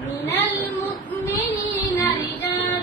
من المؤمنين رجال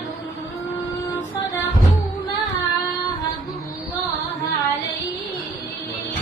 صدقوا ما عاهدوا الله عليه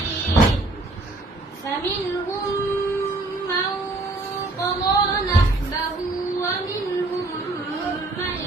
فمنهم من قضى نحبه ومنهم من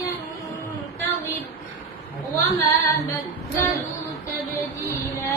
ينتظر وما بدلوا تبديلا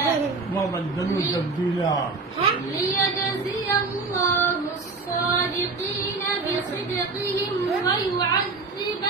ليجزي الله الصادقين بصدقهم ويعذب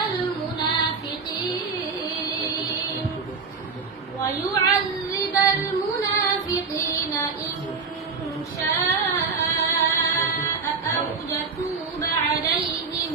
المنافقين إن شاء أو يتوب عليهم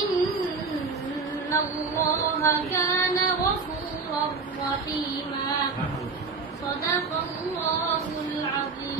إن الله كان غفورا رحيما صدق الله العظيم.